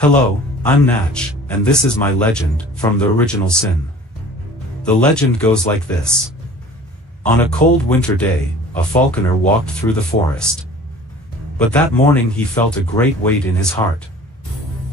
Hello, I'm Natch, and this is my legend, from The Original Sin. The legend goes like this. On a cold winter day, a falconer walked through the forest. But that morning he felt a great weight in his heart.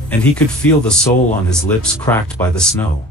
And he could feel the soul on his lips cracked by the snow.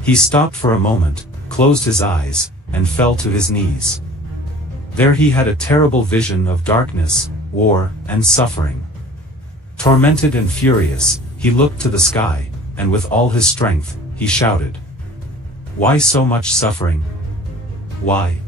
He stopped for a moment, closed his eyes, and fell to his knees. There he had a terrible vision of darkness, war, and suffering. Tormented and furious, he looked to the sky, and with all his strength, he shouted, "Why so much suffering? Why?"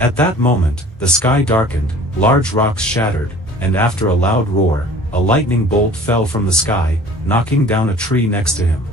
At that moment, the sky darkened, large rocks shattered, and after a loud roar, a lightning bolt fell from the sky, knocking down a tree next to him.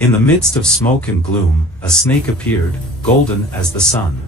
In the midst of smoke and gloom, a snake appeared, golden as the sun.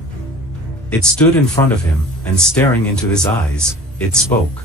It stood in front of him, and staring into his eyes, it spoke.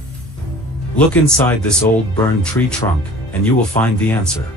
"Look inside this old burned tree trunk, and you will find the answer."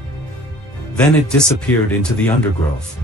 Then it disappeared into the undergrowth.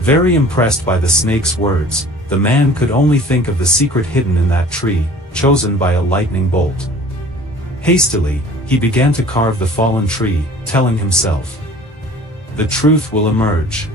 Very impressed by the snake's words, the man could only think of the secret hidden in that tree, chosen by a lightning bolt. Hastily, he began to carve the fallen tree, telling himself, "The truth will emerge."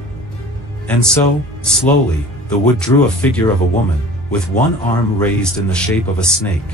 And so, slowly, the wood drew a figure of a woman, with one arm raised in the shape of a snake.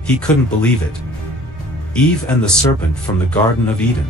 He couldn't believe it. Eve and the serpent from the Garden of Eden.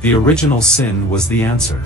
The original sin was the answer.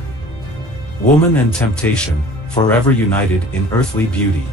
Woman and temptation, forever united in earthly beauty.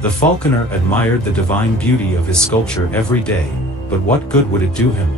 The falconer admired the divine beauty of his sculpture every day, but what good would it do him?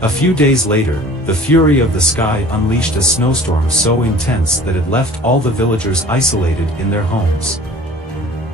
A few days later, the fury of the sky unleashed a snowstorm so intense that it left all the villagers isolated in their homes.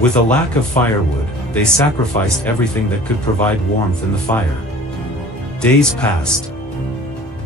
With a lack of firewood, they sacrificed everything that could provide warmth in the fire. Days passed.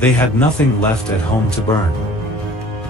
They had nothing left at home to burn.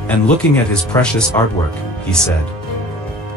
And looking at his precious artwork, he said,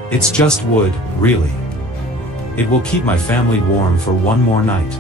"It's just wood, really. It will keep my family warm for one more night."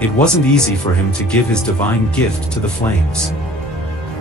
It wasn't easy for him to give his divine gift to the flames.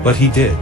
But he did.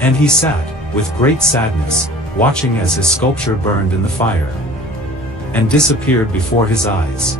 And he sat, with great sadness, watching as his sculpture burned in the fire, and disappeared before his eyes.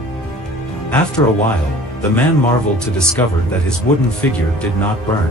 After a while, the man marveled to discover that his wooden figure did not burn.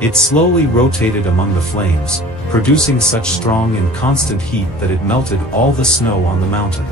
It slowly rotated among the flames, producing such strong and constant heat that it melted all the snow on the mountain.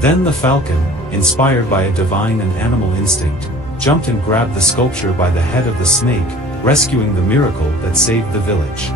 Then the falcon, inspired by a divine and animal instinct, jumped and grabbed the sculpture by the head of the snake, rescuing the miracle that saved the village.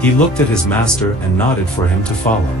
He looked at his master and nodded for him to follow.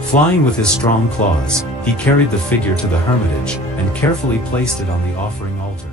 Flying with his strong claws, he carried the figure to the hermitage, and carefully placed it on the offering altar.